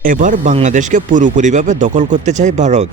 এবার বাংলাদেশকে পুরোপুরিভাবে দখল করতে চায় ভারত।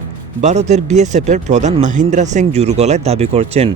ভারতের বিএসএফের প্রধান মহিন্দ্রা সিং জোর গলায় দাবি করছেন,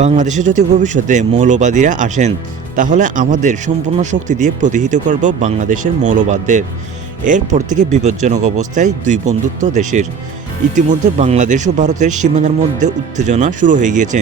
বাংলাদেশে যদি ভবিষ্যতে মৌলবাদীরা আসেন তাহলে আমাদের সম্পূর্ণ শক্তি দিয়ে প্রতিহত করব বাংলাদেশের মৌলবাদদের। এরপর থেকে বিপজ্জনক অবস্থায় দুই বন্ধুত্ব দেশের। ইতিমধ্যে বাংলাদেশ ও ভারতের সীমানার মধ্যে উত্তেজনা শুরু হয়ে গিয়েছে।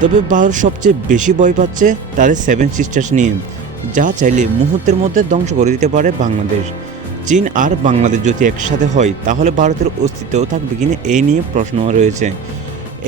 তবে ভারত সবচেয়ে বেশি ভয় পাচ্ছে তাদের সেভেন সিস্টার্স নিয়ে, যা চাইলে মুহূর্তের মধ্যে ধ্বংস করে দিতে পারে বাংলাদেশ। চীন আর বাংলাদেশ যদি একসাথে হয় তাহলে ভারতের অস্তিত্বও থাকবে কিনা এই নিয়ে প্রশ্ন রয়েছে।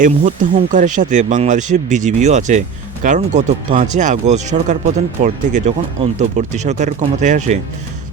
এই মুহূর্তে হুঙ্কারের সাথে বাংলাদেশের বিজিবিও আছে, কারণ গত 5 আগস্ট সরকার পতনের পর থেকে যখন অন্তর্বর্তী সরকারের ক্ষমতায় আসে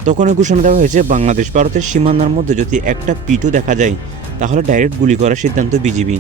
তখনই ঘোষণা দেওয়া হয়েছে বাংলাদেশ ভারতের সীমানার মধ্যে যদি একটা পিটু দেখা যায় তাহলে ডাইরেক্ট গুলি করার সিদ্ধান্ত বিজিবি।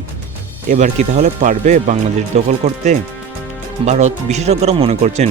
এবার কি তাহলে পারবে বাংলাদেশ দখল করতে? ভারত বিশেষজ্ঞরা মনে করছেন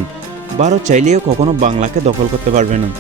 ভারত চাইলেও কখনো বাংলাকে দখল করতে পারবে না,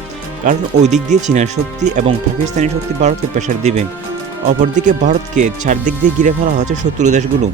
কারণ ওই দিক দিয়ে চীনের শক্তি এবং পাকিস্তানি শক্তি ভারতকে প্রেশার দিবে। অপরদিকে ভারতকে চারদিক দিয়ে ঘিরে ফেলা হচ্ছে শত্রু দেশগুলো।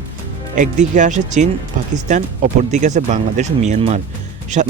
একদিকে আসে চীন, পাকিস্তান, অপরদিকে আছে বাংলাদেশ ও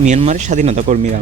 মিয়ানমারের স্বাধীনতা কর্মীরা।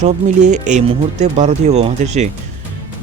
সব মিলিয়ে এই মুহূর্তে ভারতীয় উপমহাদেশে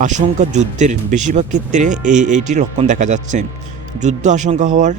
আশঙ্কা যুদ্ধের বেশিরভাগ ক্ষেত্রে এইটি লক্ষণ দেখা যাচ্ছে। যুদ্ধ আশঙ্কা হওয়ার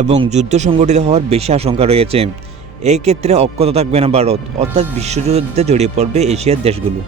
এবং যুদ্ধ সংগঠিত হওয়ার বেশি আশঙ্কা রয়েছে। এই ক্ষেত্রে অক্ষত থাকবে না ভারত, অর্থাৎ বিশ্বযুদ্ধে জড়িয়ে পড়বে এশিয়ার দেশগুলো।